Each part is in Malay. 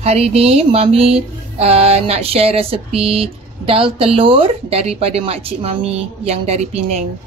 Hari ni Mami nak share resepi dal telur daripada makcik Mami yang dari Penang.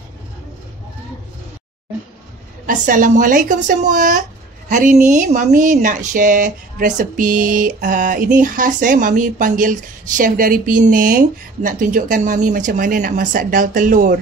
Assalamualaikum semua. Hari ni Mami nak share resepi ini khas Mami panggil chef dari Penang nak tunjukkan Mami macam mana nak masak dal telur.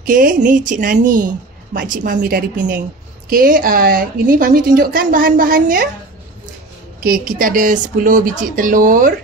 Okey, ni Cik Nani, makcik Mami dari Penang. Okey, ini Mami tunjukkan bahan-bahannya. Okey, kita ada 10 biji telur.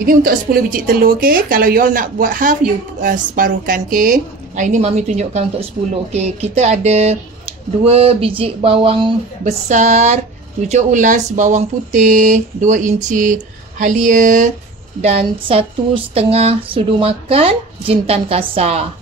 Ini untuk 10 biji telur, okey. Kalau you all nak buat half, you separuhkan, okey. Ini Mami tunjukkan untuk 10. Okey, kita ada 2 biji bawang besar, 7 ulas bawang putih, 2 inci halia dan 1,5 sudu makan jintan kasar.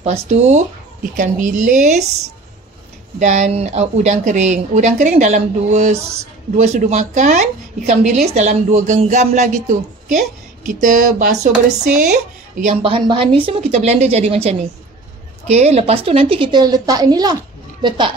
Lepas tu ikan bilis dan udang kering. Udang kering dalam 2 sudu makan, ikan bilis dalam 2 genggam lah gitu. Okey, kita basuh bersih. Yang bahan-bahan ni semua kita blender jadi macam ni. Okey, lepas tu nanti kita letak inilah, letak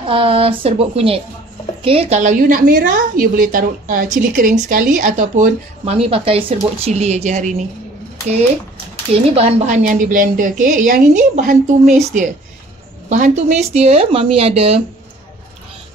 serbuk kunyit. Okey, kalau you nak merah, you boleh taruh cili kering sekali ataupun Mami pakai serbuk cili aja hari ni. Okey. Okey, ini bahan-bahan yang di blender. Okey, yang ini bahan tumis dia. Bahan tumis dia Mami ada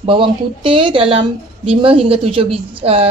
bawang putih dalam 5 hingga 7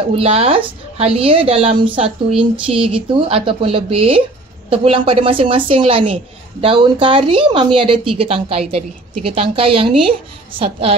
ulas, halia dalam 1 inci gitu ataupun lebih. Terpulang pada masing-masing lah ni. Daun kari Mami ada 3 tangkai tadi. 3 tangkai yang ni,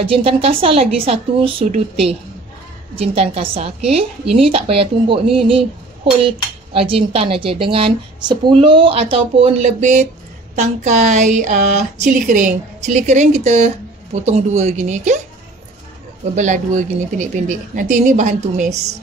jintan kasar lagi 1 sudu teh. Jintan kasar, okey. Ini tak payah tumbuk ni whole jintan aja dengan 10 ataupun lebih tangkai cili kering. Cili kering kita potong 2 gini, okey. Berbelah 2 gini pendek-pendek. Nanti ini bahan tumis.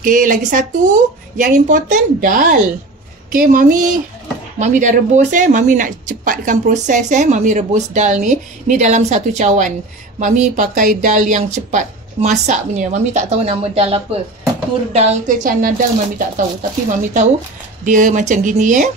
Okey, lagi satu yang important, dal. Okey, Mami dah rebus Mami nak cepatkan proses Mami rebus dal ni. Ni dalam 1 cawan. Mami pakai dal yang cepat masak punya. Mami tak tahu nama dal apa. Tur dal ke Chana dal Mami tak tahu. Tapi Mami tahu dia macam gini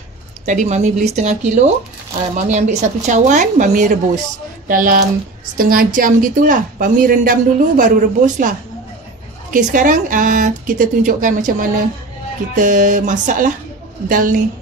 Tadi Mami beli 1/2 kilo. Mami ambil 1 cawan, Mami rebus. Dalam setengah jam gitulah. Mami rendam dulu baru rebus lah. Okey, sekarang kita tunjukkan macam mana kita masak lah dal ni.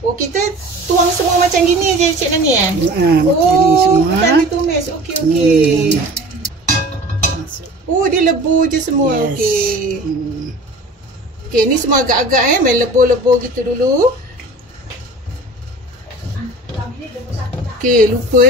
Oh, kita tuang semua macam gini je Cik Nani bukan ditumis. Okey. Oh, dia lebur je semua. Yes. Okey, ni semua agak-agak main lebur-lebur gitu dulu. Okey, lupa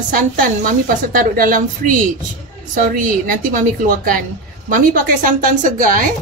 santan Mami pasal taruh dalam fridge. Sorry, nanti Mami keluarkan. Mami pakai santan segar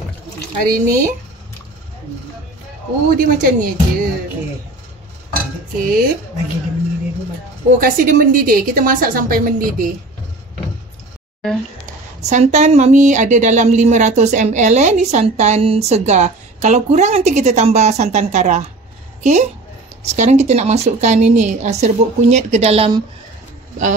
hari ni. Dia macam ni aje. Okey. Bagi dia mendidih dulu. Kasih dia mendidih. Kita masak sampai mendidih. Santan Mami ada dalam 500 ml ni santan segar. Kalau kurang nanti kita tambah santan kara. Okey. Sekarang kita nak masukkan ini serbuk kunyit ke dalam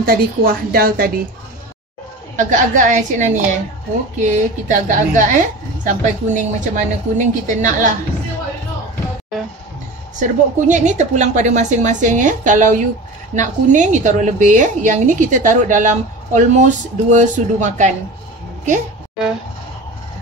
tadi kuah dal tadi. Agak-agak Cik Nani Okey, kita agak-agak sampai kuning macam mana kuning kita nak lah. Serbuk kunyit ni terpulang pada masing-masing Kalau you nak kuning, you taruh lebih Yang ini kita taruh dalam almost 2 sudu makan. Okey.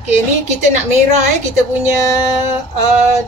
Okey, ni kita nak merah kita punya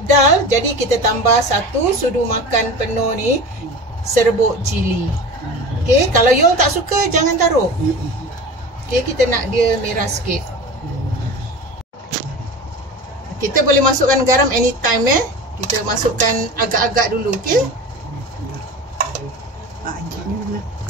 dal. Jadi kita tambah 1 sudu makan penuh ni serbuk cili. Okey, kalau you tak suka jangan taruh. Okey, kita nak dia merah sikit. Kita boleh masukkan garam anytime Kita masukkan agak-agak dulu, okey?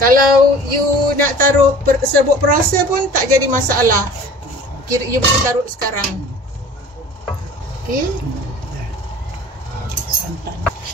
Kalau you nak taruh serbuk perasa pun tak jadi masalah. Kira you boleh taruh sekarang. Okey.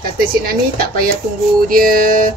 Kata Cik Nani tak payah tunggu dia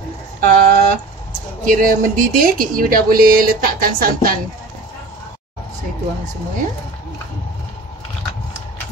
kira mendidih, you dah boleh letakkan santan. Saya tuang semua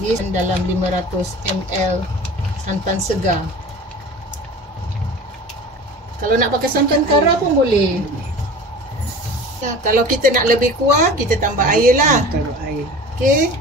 Ni dalam 500 ml santan segar. Kalau nak pakai santan kara pun boleh. Kalau kita nak lebih kuah, kita tambah air lah. Okey.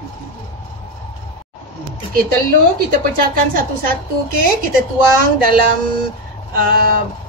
Okey, telur kita pecahkan satu-satu. Okey, kita tuang dalam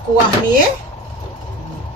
kuah ni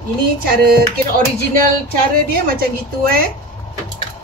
Ini cara, kira original cara dia macam gitu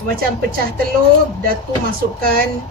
macam pecah telur, Datuk masukkan,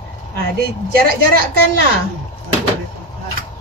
dia jarak-jarakkan lah.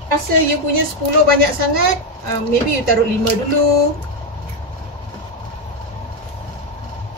Rasa you punya 10 banyak sangat, maybe you taruh 5 dulu.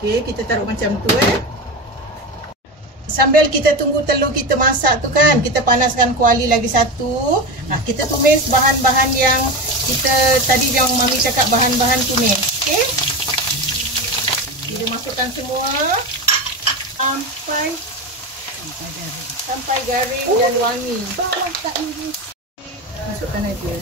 Okay, kita taruh macam tu Sambil kita tunggu telur kita masak tu kan, kita panaskan kuali lagi satu. Kita tumis bahan-bahan yang kita tadi yang Mami cakap, bahan-bahan tumis. Okay, kita masukkan semua sampai garing dan wangi. Masukkan aja.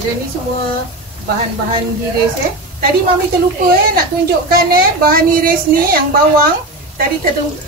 Jadi ni semua bahan-bahan hiris Tadi Mami terlupa nak tunjukkan bahan hiris ni yang bawang. Tadi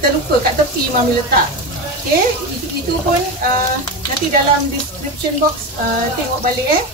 terlupa kat tepi Mami letak. Okay, itu pun nanti dalam description box tengok balik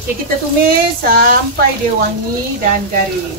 Okay, kita tumis sampai dia wangi dan garing.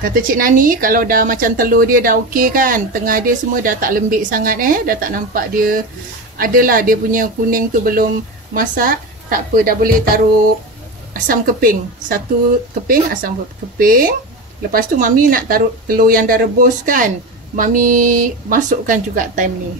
Kata Cik Nani, kalau dah macam telur dia dah okey kan, tengah dia semua dah tak lembik sangat dah tak nampak dia, adalah dia punya kuning tu belum masak, tak apa, dah boleh taruh asam keping. 1 keping asam keping. Lepas tu Mami nak taruh telur yang dah rebus kan, Mami masukkan juga time ni.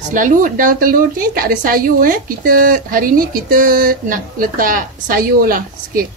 Selalu dalam telur ni tak ada sayur Kita hari ni kita nak letak sayur lah sikit.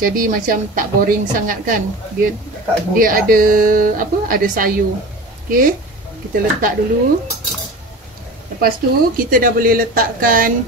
Jadi macam tak boring sangat kan. Dia ada ada sayur. Okey, kita letak dulu. Lepas tu kita dah boleh letakkan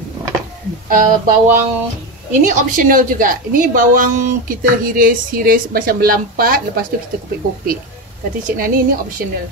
bawang. Ini optional juga. Ini bawang kita hiris macam berlampat. Lepas tu kita kopik-kopik. Kata Cik Nani ini optional.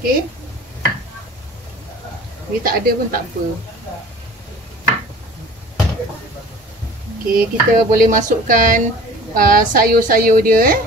Okey. Ini tak ada pun tak apa. Okey, kita boleh masukkan sayur-sayur dia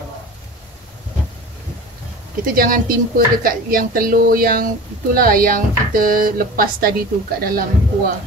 Kita jangan timpa dekat yang telur yang itulah yang kita lepas tadi tu kat dalam kuah.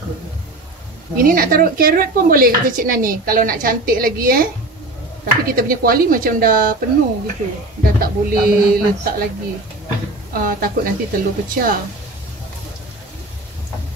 Ini nak taruh carrot pun boleh kata Cik Nani kalau nak cantik lagi Tapi kita punya kuali macam dah penuh gitu. Dah tak boleh letak lagi. Takut nanti telur pecah.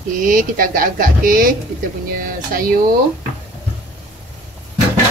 Okey, kita agak-agak kita punya sayur.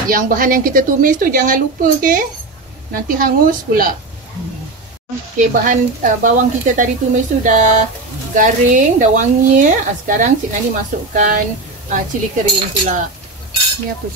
Yang bahan yang kita tumis tu jangan lupa nanti hangus pula. Okey, bahan bawang kita tadi tumis tu dah garing, dah wangi sekarang Cik Nani masukkan cili kering pula. Ni apa?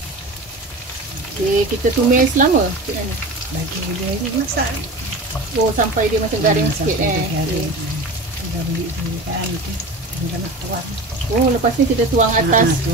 Okey, kita tumis lama Cik Nani. Bagi dia ni masak. Oh, sampai dia macam garing sikit Okey. Kita beli dulu kan kita nak tuang. Oh, lepas ni kita tuang atas,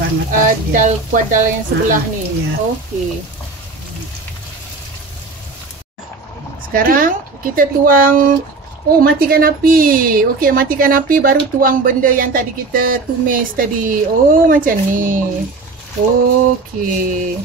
kuadal yang sebelah ni. Okey. Sekarang kita tuang. Oh, matikan api. Okey, matikan api baru tuang benda yang tadi kita tumis tadi. Oh, macam ni. Okey.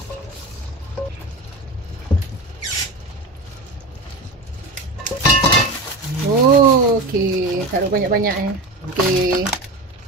Oh, okey. Taruh banyak-banyak Okey.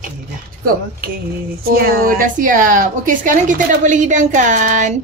Okey dah. Cukup. Okey, siap. Oh, dah siap. Okey, sekarang kita dah boleh hidangkan.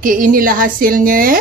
Okey, inilah hasilnya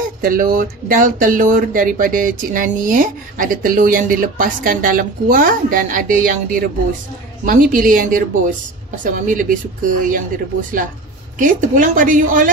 dal telur daripada Cik Nani Ada telur yang dilepaskan dalam kuah dan ada yang direbus. Mami pilih yang direbus. Pasal Mami lebih suka yang direbus lah. Okey, terpulang pada you all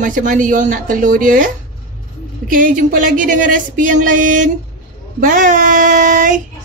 macam mana you all nak telur dia Okey, jumpa lagi dengan resipi yang lain. Bye.